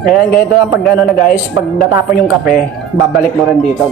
Ayan, ganito ang pag ano na guys, pag natapon yung kape, babalik mo rin dito.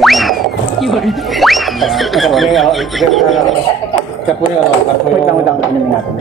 Ganyan. Wait lang, inumin natin.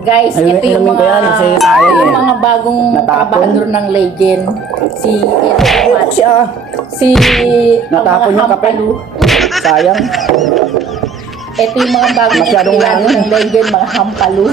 Guys, Ayun, ito yung inumin ko yan, kasi mga, sayang yung eh. mga bagong Natapon. trabahador ng Legend. Si Siya, si natapon yung kape. Hampalu. Sayang. Ito yung mga bagong Masyadong empleyado ano. ng Legend, mga Hampalu.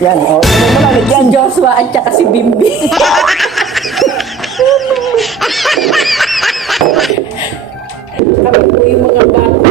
Yan, oh. Inumin mo lang, Si yan. Joshua at saka si Bimbi. Kami po yung mga bagong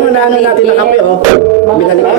Unahin natin na kape, oh. Binalik ko.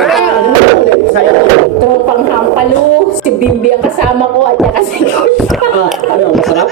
Sayang. tropang Hampalu. Si Bimbi ang kasama ko at saka si Joshua. Ano, masarap?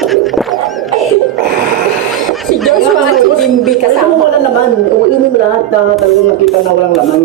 Si Joshua at si Bimbi Ano kasama. wala naman? Inumin mo lahat na talagang nakita na walang laman.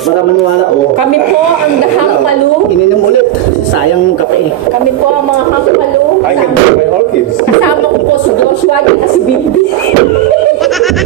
Para maniwala, oh. Kami po ang The Hampalu. Ininom ulit. Sayang yung kape. Kami po ang mga Hampalu. I can do my orchids. Kasama ko po si Joshua at saka si Bimbi.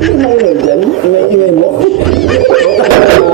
Ingay dyan. Ingay mo.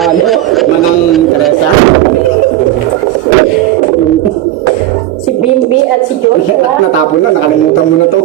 Ano? Manang Teresa. Si Bimbi at si Joshua. Natapon na. Nakalimutan mo na to.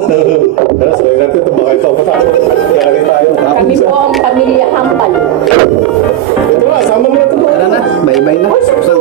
Pero sabi natin ito, baka ikaw matapos. Galing tayo. Kami po ang pamilya Hampalu. Ito na, sama mo na ito. Tara na. Bye-bye na. Saan